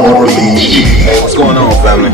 RBG. Hey, what's going on, family?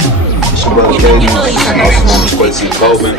It's your brother Jaden, also known as Quincy Clothing.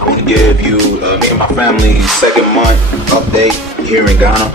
I want to give you, me and my family's second month update here in Ghana.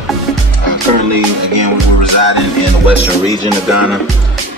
Currently, again, we're residing in the western region of Ghana,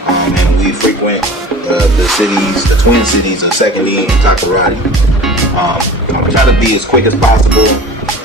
and we frequent the twin cities of Sekindi and Takoradi. I'll try to be as quick as possible.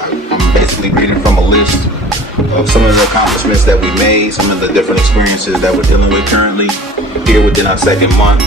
I'm basically reading from a list of some of the accomplishments that we made, some of the different experiences that we're dealing with currently here within our second month,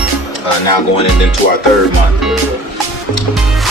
now going into our third month.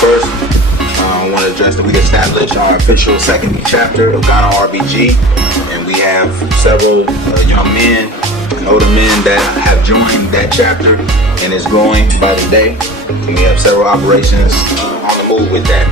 First, I want to address that we established our official second chapter of Ghana RBG, and we have several young men and older men that have joined that chapter, and it's growing by the day. And we have several operations on the move with that.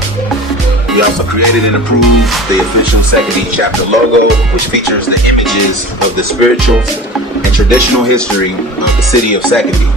We also created and approved the official Sekindi chapter logo, which features the images of the spiritual and traditional history of the city of Sekindi,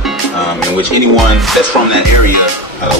in which anyone that's from that area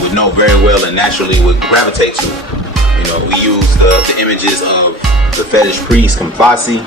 would know very well and naturally would gravitate to. You know, we use the images of the fetish priest Kamfasi,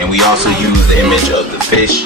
and we also use the image of the fish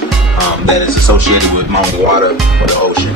that is associated with mountain water or the ocean.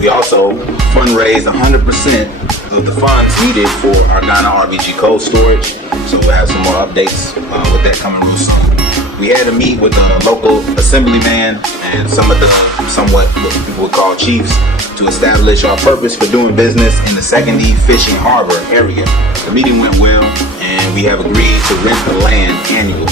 We also fundraised 100% of the funds needed for our Ghana RBG cold storage, so we'll have some more updates with that coming real soon. We had to meet with the local assemblyman and some of the somewhat what people would call chiefs to establish our purpose for doing business in the Sekindi Fishing Harbor area. The meeting went well, and we have agreed to rent the land annually.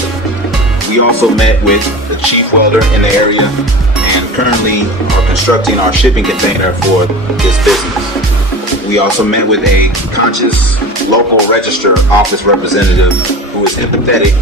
We also met with the chief welder in the area and currently are constructing our shipping container for this business. We also met with a conscious local register office representative who is empathetic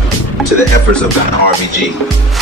to the efforts of Ghana RBG,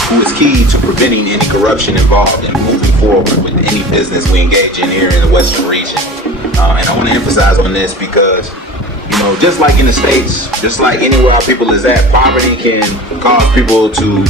who is key to preventing any corruption involved in moving forward with any business we engage in here in the western region. And I want to emphasize on this because, you know, just like in the States, just like anywhere our people is at, poverty can cause people to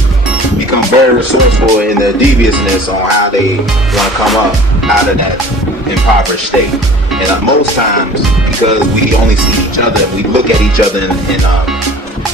become very resourceful in their deviousness on how they want to come up out of that impoverished state. And most times, because we only see each other, we look at each other in a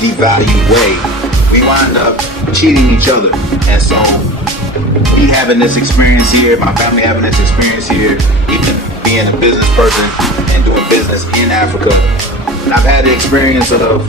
devalued way, we wind up cheating each other. And so, me having this experience here, my family having this experience here, even being a business person and doing business in Africa, I've had the experience of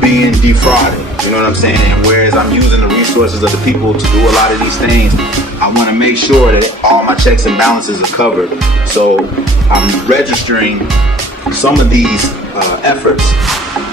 being defrauded, you know what I'm saying? And whereas I'm using the resources of the people to do a lot of these things, I want to make sure that all my checks and balances are covered. So I'm registering some of these efforts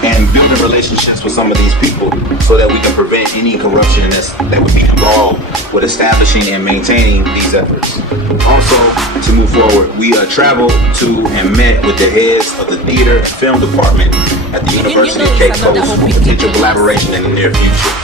and building relationships with some of these people so that we can prevent any corruption that would be involved with establishing and maintaining these efforts. Also, to move forward, we traveled to and met with the heads of the theater and film department at the University of Cape Coast for potential collaboration in the near future.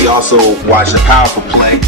We also watched a powerful play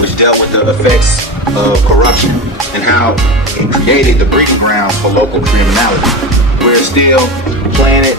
which dealt with the effects of corruption and how it created the breeding grounds for local criminality. We're still playing it,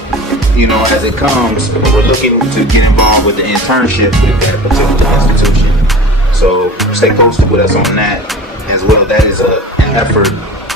you know, as it comes, but we're looking to get involved with the internship with that particular institution. So stay posted with us on that as well. That is an effort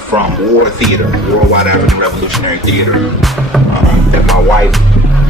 from War Theater, Worldwide African Revolutionary Theater, that my wife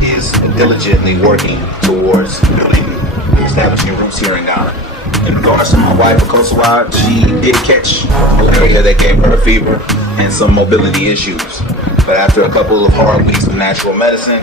is diligently working towards building and establishing roots here in Ghana. In regards to my wife, Akosua, she did catch malaria that gave her a fever and some mobility issues. But after a couple of hard weeks of natural medicine,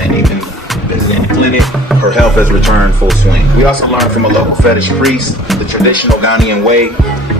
and even visiting the clinic, her health has returned full swing. We also learned from a local fetish priest the traditional Ghanaian way,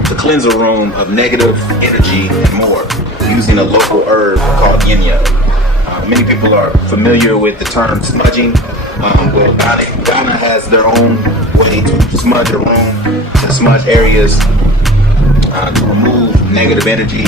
the cleanser room of negative energy and more, using a local herb called yinya. Many people are familiar with the term smudging. Well, Ghana has their own way to smudge a room, to smudge areas, to remove negative energy,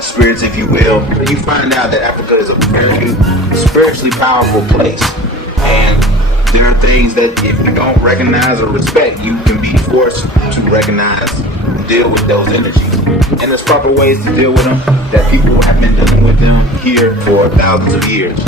spirits, if you will. You find out that Africa is a very spiritually powerful place, and there are things that if you don't recognize or respect, you can be forced to recognize and deal with those energies. And there's proper ways to deal with them that people have been dealing with them here for thousands of years.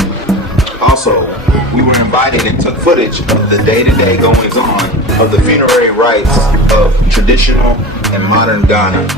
Also, we were invited and took footage of the day-to-day goings-on of the funerary rites of traditional and modern Ghana.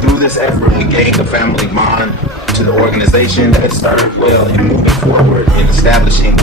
Through this effort, we gained a family bond to the organization that has started well in moving forward in establishing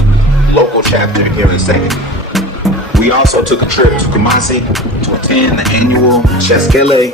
local chapter here in Sekindi. We also took a trip to Kumasi to attend the annual Cheskele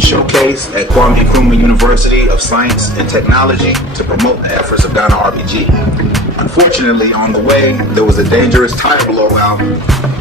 Showcase at Kwame Nkrumah University of Science and Technology to promote the efforts of Ghana RBG. Unfortunately, on the way, there was a dangerous tire blowout,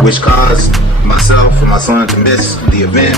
which caused myself and my son to miss the event,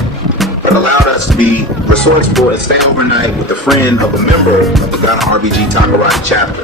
but allowed us to be resourceful and stay overnight with a friend of a member of the Ghana RBG Takarati chapter.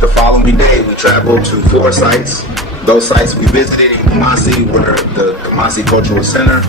The following day, we traveled to 4 sites. Those sites we visited in Kumasi were the Kumasi Cultural Center,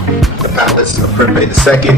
the Palace of Prempeh II,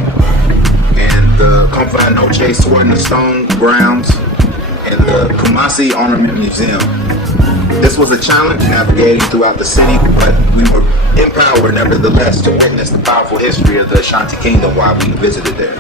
and the Komfan Noche Sword and Stone grounds, and the Kumasi Ornament Museum. This was a challenge navigating throughout the city, but we were empowered nevertheless to witness the powerful history of the Ashanti Kingdom while we visited there.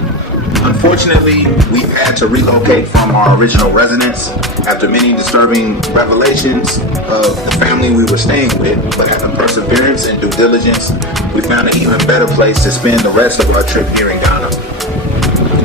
Unfortunately, we've had to relocate from our original residence after many disturbing revelations of the family we were staying with, but after perseverance and due diligence, we found an even better place to spend the rest of our trip here in Ghana.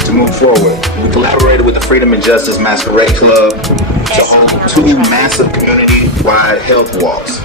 To move forward, we collaborated with the Freedom and Justice Masquerade Club to hold 2 massive community-wide health walks.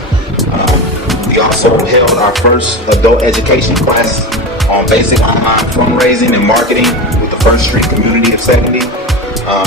We also held our first adult education class on basic online fundraising and marketing with the First Street community of 70.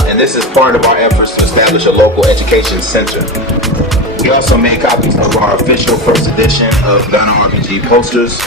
And this is part of our efforts to establish a local education center. We also made copies of our official first edition of Ghana RBG posters,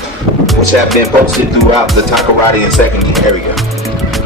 which have been posted throughout the Takoradi and Secondary area.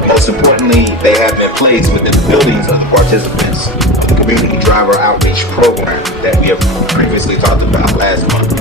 Most importantly, they have been placed within the buildings of the participants of the Community Driver Outreach Program that we have previously talked about last month.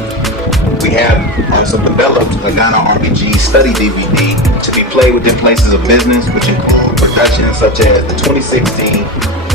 We have also developed a Ghana RBG study DVD to be played within places of business, which include productions such as the 2016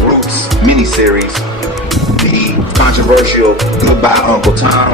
Roots miniseries, the controversial Goodbye Uncle Tom,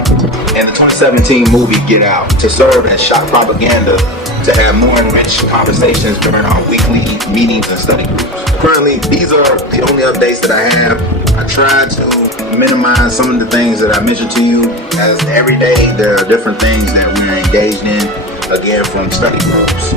and the 2017 movie Get Out, to serve as shock propaganda to have more enriched conversations during our weekly meetings and study groups. Currently, these are the only updates that I have. I tried to minimize some of the things that I mentioned to you, as every day there are different things that we're engaged in, again from study groups,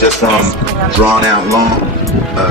just from drawn out long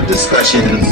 discussions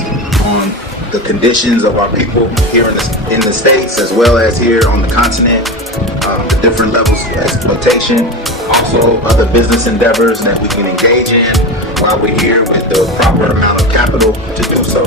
on the conditions of our people here in the States as well as here on the continent, the different levels of exploitation, also other business endeavors that we can engage in while we're here with the proper amount of capital to do so.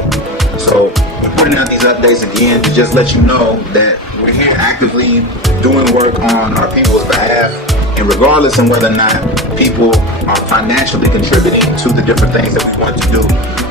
So we're putting out these updates again to just let you know that we're here actively doing work on our people's behalf, and regardless of whether or not people are financially contributing to the different things that we want to do,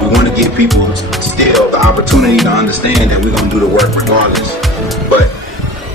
we want to give people still the opportunity to understand that we're going to do the work regardless. But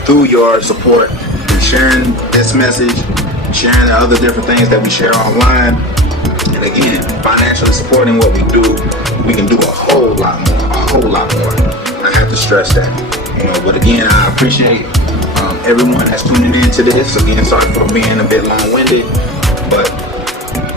through your support and sharing this message, sharing the other different things that we share online, and again, financially supporting what we do, we can do a whole lot more. I have to stress that, but again, I appreciate everyone that's tuning in to this. Again, sorry for being a bit long-winded, but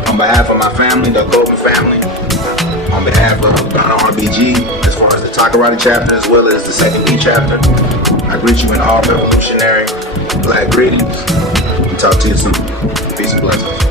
on behalf of my family, the Kobe family, on behalf of Ghana RBG, as far as the Takarati chapter as well as the Second B chapter, I greet you in all revolutionary Black greetings and talk to you soon. Peace and blessings.